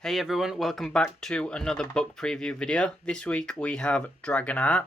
Hey everyone, welcome back to another book preview video. This week we have Dragon Art.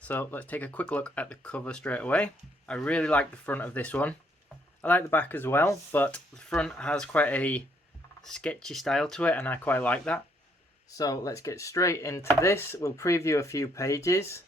So let's take a quick look at the cover straight away. I really like the front of this one. I like the back as well, but the front has quite a sketchy style to it and I quite like that. So let's get straight into this. We'll preview a few pages.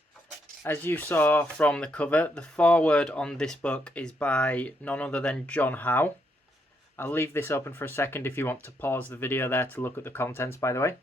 As you saw from the cover, the foreword on this book is by none other than John Howe. I'll leave this open for a second if you want to pause the video there to look at the contents, by the way.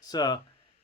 So,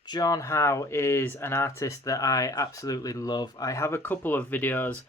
John Howe is an artist that I absolutely love. I have a couple of videos,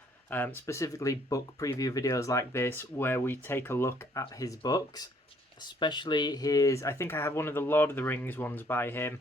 specifically book preview videos like this, where we take a look at his books. Especially his, I think I have one of the Lord of the Rings ones by him,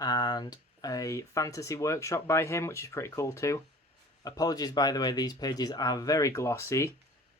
and a fantasy workshop by him, which is pretty cool too. Apologies, by the way, these pages are very glossy.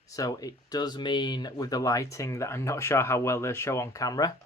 So it does mean with the lighting that I'm not sure how well they'll show on camera.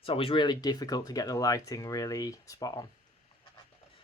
It's always really difficult to get the lighting really spot on.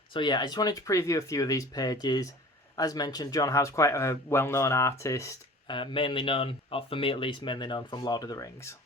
So yeah, I just wanted to preview a few of these pages. As mentioned, John Howe's quite a well-known artist, mainly known, or for me at least, mainly known from Lord of the Rings.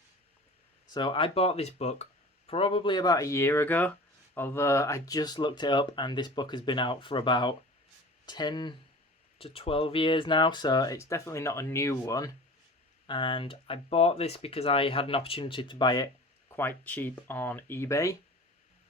So I bought this book probably about a year ago, although I just looked it up and this book has been out for about 10 to 12 years now, so it's definitely not a new one. And I bought this because I had an opportunity to buy it quite cheap on eBay,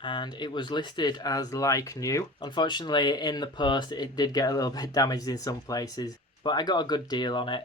and it was listed as like new. Unfortunately, in the post it did get a little bit damaged in some places, but I got a good deal on it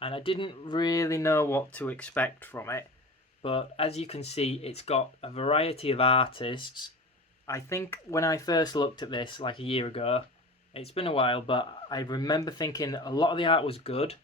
and I didn't really know what to expect from it. But as you can see, it's got a variety of artists. I think when I first looked at this like a year ago, it's been a while, but I remember thinking a lot of the art was good,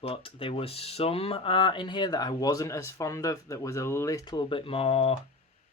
but there was some art in here that I wasn't as fond of, that was a little bit more,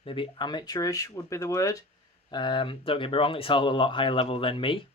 maybe amateurish would be the word. Don't get me wrong, it's all a lot higher level than me,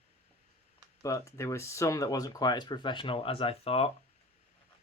but there was some that wasn't quite as professional as I thought.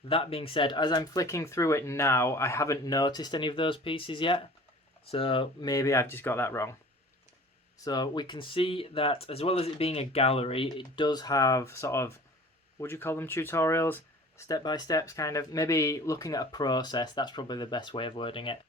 That being said, as I'm flicking through it now, I haven't noticed any of those pieces yet, so maybe I've just got that wrong. So we can see that as well as it being a gallery, it does have sort of, would you call them tutorials? Step-by-steps kind of, maybe looking at a process, that's probably the best way of wording it.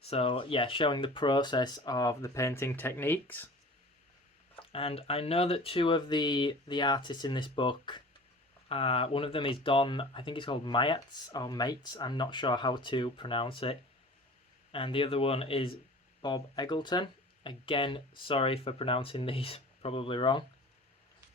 So yeah, showing the process of the painting techniques. And I know that two of the artists in this book, one of them is Don, I think it's called Mayats or Mates, I'm not sure how to pronounce it. And the other one is Bob Eggleton. Again, sorry for pronouncing these probably wrong.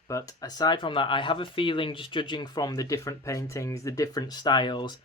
But aside from that, I have a feeling, just judging from the different paintings, the different styles,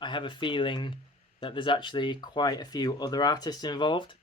I have a feeling that there's actually quite a few other artists involved.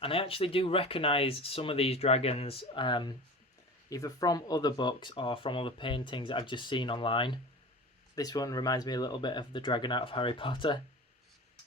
And I actually do recognise some of these dragons, either from other books or from other paintings that I've just seen online. This one reminds me a little bit of the dragon out of Harry Potter.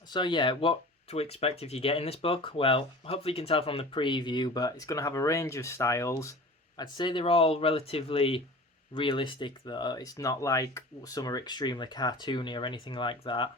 So yeah, what to expect if you get in this book? Well, hopefully you can tell from the preview, but it's going to have a range of styles. I'd say they're all relatively realistic though. It's not like some are extremely cartoony or anything like that.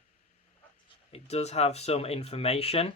It does have some information.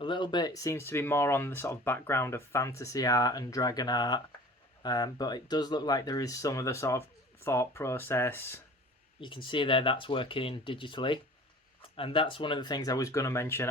A little bit seems to be more on the sort of background of fantasy art and dragon art, but it does look like there is some of the sort of thought process. You can see there that's working digitally. And that's one of the things I was going to mention.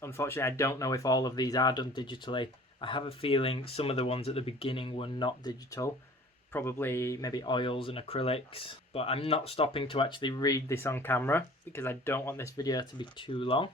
Unfortunately, I don't know if all of these are done digitally. I have a feeling some of the ones at the beginning were not digital. Probably maybe oils and acrylics. But I'm not stopping to actually read this on camera because I don't want this video to be too long.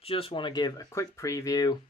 Just want to give a quick preview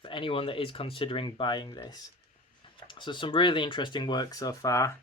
for anyone that is considering buying this. So some really interesting work so far.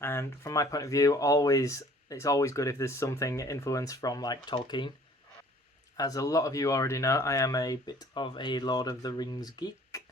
And from my point of view, it's always good if there's something influenced from like Tolkien. As a lot of you already know, I am a bit of a Lord of the Rings geek.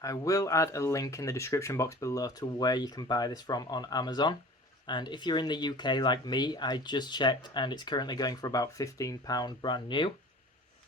I will add a link in the description box below to where you can buy this from on Amazon. And if you're in the UK like me, I just checked and it's currently going for about £15 brand new.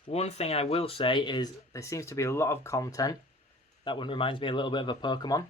One thing I will say is there seems to be a lot of content. That one reminds me a little bit of a Pokemon.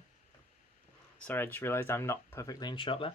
Sorry, I just realised I'm not perfectly in shot there.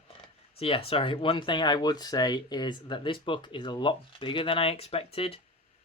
So yeah, sorry, one thing I would say is that this book is a lot bigger than I expected.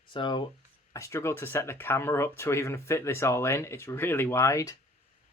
So I struggled to set the camera up to even fit this all in. It's really wide.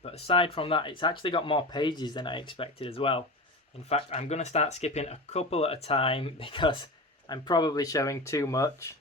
But aside from that, it's actually got more pages than I expected as well. In fact, I'm going to start skipping a couple at a time because I'm probably showing too much.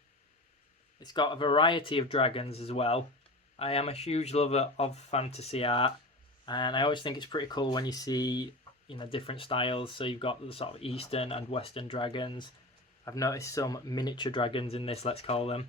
It's got a variety of dragons as well. I am a huge lover of fantasy art, and I always think it's pretty cool when you see, you know, different styles. So you've got the sort of Eastern and Western dragons. I've noticed some miniature dragons in this, let's call them.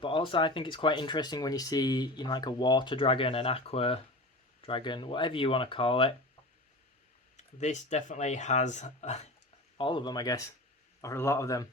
But also I think it's quite interesting when you see, you know, like a water dragon, an aqua dragon, whatever you want to call it. This definitely has all of them, I guess, or a lot of them.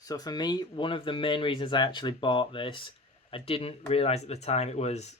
So for me, one of the main reasons I actually bought this, I didn't realise at the time it was,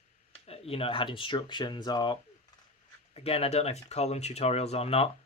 you know, it had instructions, or, again, I don't know if you'd call them tutorials or not,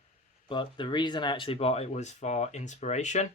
but the reason I actually bought it was for inspiration.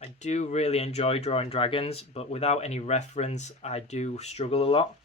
I do really enjoy drawing dragons, but without any reference, I do struggle a lot.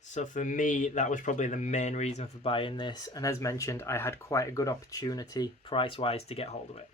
So for me, that was probably the main reason for buying this, and as mentioned, I had quite a good opportunity, price-wise, to get hold of it.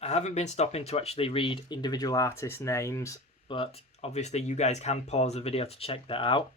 I haven't been stopping to actually read individual artists' names, but obviously you guys can pause the video to check that out.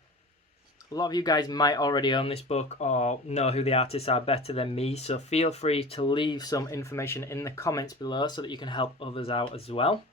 A lot of you guys might already own this book or know who the artists are better than me, so feel free to leave some information in the comments below so that you can help others out as well.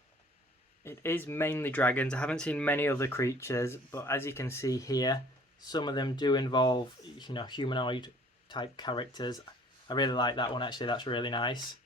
It is mainly dragons. I haven't seen many other creatures, but as you can see here, some of them do involve, you know, humanoid type characters. I really like that one actually, that's really nice.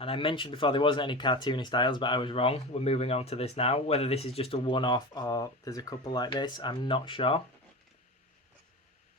And I mentioned before there wasn't any cartoony styles, but I was wrong. We're moving on to this now. Whether this is just a one-off or there's a couple like this, I'm not sure.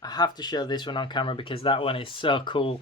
I have to show this one on camera because that one is so cool.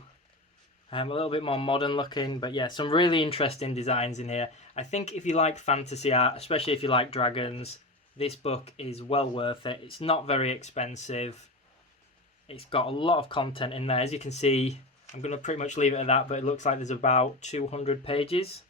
A little bit more modern looking, but yeah, some really interesting designs in here. I think if you like fantasy art, especially if you like dragons, this book is well worth it. It's not very expensive. It's got a lot of content in there. As you can see, I'm going to pretty much leave it at that, but it looks like there's about 200 pages.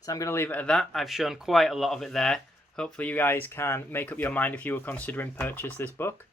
So I'm going to leave it at that. I've shown quite a lot of it there. Hopefully you guys can make up your mind if you were considering purchase this book.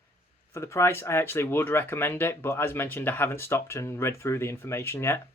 For the price, I actually would recommend it, but as mentioned, I haven't stopped and read through the information yet.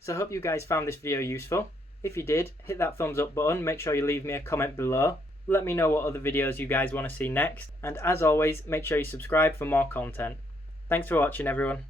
So I hope you guys found this video useful. If you did, hit that thumbs up button. Make sure you leave me a comment below. Let me know what other videos you guys want to see next. And as always, make sure you subscribe for more content. Thanks for watching, everyone.